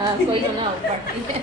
હા કોઈનો ના ઉપાડતી.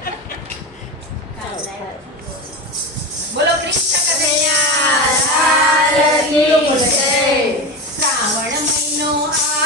બોલો કૃષ્ણ કનૈયા લાલ કી જય. શ્રાવણ મહિનો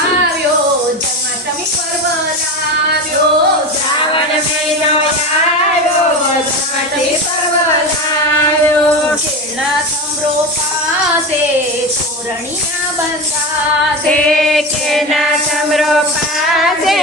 આવ્યો, જન્માષ્ટમી પર્વ લાવ્યો. શ્રાવણ મહિનો આવ્યો, જન્માષ્ટમી પર્વ લાવ્યો. કેળના થંભરો પાસે તોરણિયા બંધાશે. કેળના થંભરો પાસે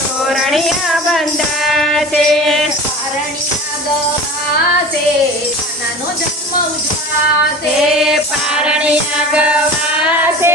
તોરણિયા બંધાશે. પારણિયા ગવાશે, કાનાનો જન્મ ઉજવાશે. પારણિયા ગવાશે,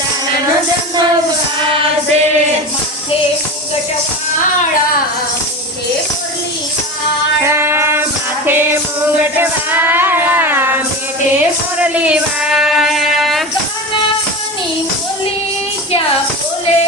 કાનાનો જન્મ ઉજવાશે. માથે મુગટવાળા, મુખે મુરલીવાળા. માથે મુગટવાળા, મુખે મુરલીવાળા. કાનાની મુરલી ક્યાં બોલે,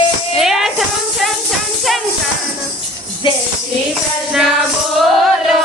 છમ છમ છમ છમ છમ. જય શ્રી કૃષ્ણ બોલો,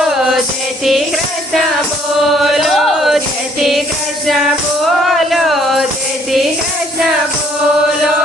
જય શ્રી કૃષ્ણ બોલો, જય શ્રી કૃષ્ણ બોલો, જય શ્રી કૃષ્ણ બોલો,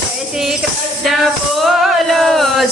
જય શ્રી કૃષ્ણ બોલો,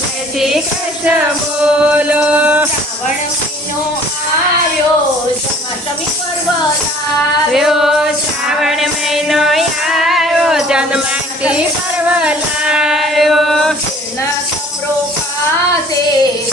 જય શ્રી કૃષ્ણ બોલો. શ્રાવણ મહિનો આવ્યો, જન્માષ્ટમી પર્વ લાવ્યો. શ્રાવણ મહિનો આવ્યો, જન્માષ્ટમી પર્વ લાવ્યો. કેળના થંભરો પાસે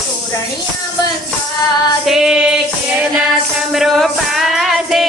તોરણિયા બંધાશે. કેળના થંભરો પાસે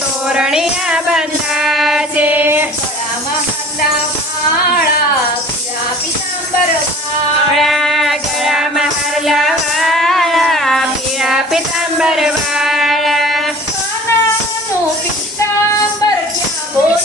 તોરણિયા બંધાશે. ગળામાં હારના વાળા, પીળા પીતાંબર વાળા. ગળામાં હારના વાળા, પીળા પીતાંબર વાળા. કાનાનું પીતાંબર ક્યાં બોલે,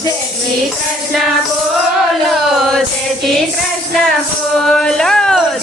જય શ્રી કૃષ્ણ બોલો, જય શ્રી કૃષ્ણ બોલો,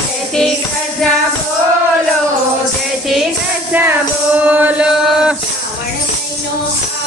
જય શ્રી કૃષ્ણ બોલો, જય શ્રી કૃષ્ણ બોલો. શ્રાવણ મહિનો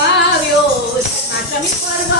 આવ્યો, જન્માષ્ટમી પર્વ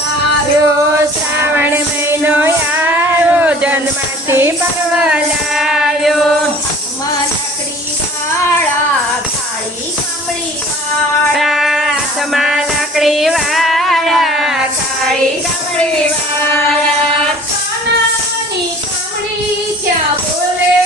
લાવ્યો. શ્રાવણ મહિનો આવ્યો, જન્માષ્ટમી પર્વ લાવ્યો. હાથમાં લાકડી વાળા, કાળી કામળી વાળા. હાથમાં લાકડી વાળા, કાળી કામળી વાળા. કાનાની કામળી ક્યાં બોલે,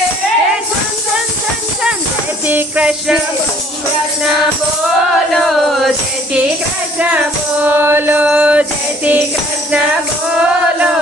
છમ છમ છમ છમ. જય શ્રી કૃષ્ણ બોલો, જય શ્રી કૃષ્ણ બોલો, જય શ્રી કૃષ્ણ બોલો,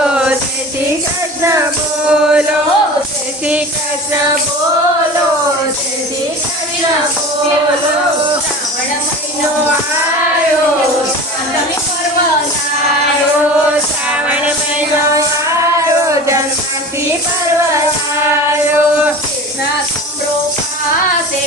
જય શ્રી કૃષ્ણ બોલો, જય શ્રી કૃષ્ણ બોલો, જય શ્રી કૃષ્ણ બોલો. શ્રાવણ મહિનો આવ્યો, જન્માષ્ટમી પર્વ લાવ્યો. શ્રાવણ મહિનો આવ્યો, જન્માષ્ટમી પર્વ લાવ્યો. કેળના થંભરો પાસે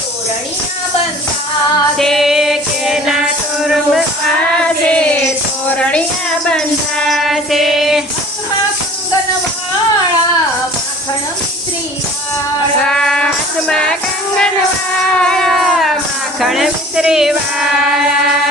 તોરણિયા બંધાશે. કેળના થંભરો પાસે તોરણિયા બંધાશે. હાથમાં કંગન વાળા, માખણ મિશ્રી વાળા. હાથમાં કંગન વાળા, માખણ મિશ્રી વાળા.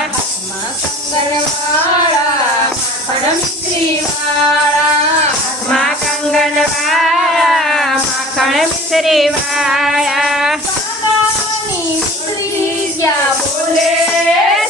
હાથમાં કંગન વાળા, માખણ મિશ્રી વાળા. કાનાની મિશ્રી ક્યાં બોલે,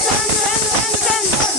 છમ છમ છમ છમ છમ.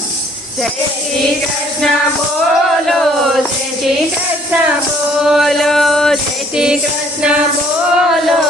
જય શ્રી કૃષ્ણ બોલો, જય શ્રી કૃષ્ણ બોલો, જય શ્રી કૃષ્ણ બોલો,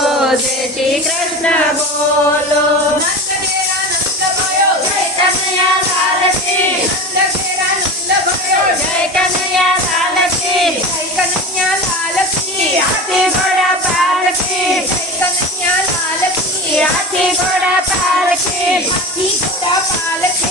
જય શ્રી કૃષ્ણ બોલો. નંદ ઘેરા નંદ ભયો, જય કનૈયા લાલ કી. નંદ ઘેરા નંદ ભયો, જય કનૈયા લાલ કી. જય કનૈયા લાલ કી. હાથી ઘોડા પાલકી, જય કનૈયા લાલ કી. હાથી ઘોડા પાલકી. હાથી ઘોડા પાલકી.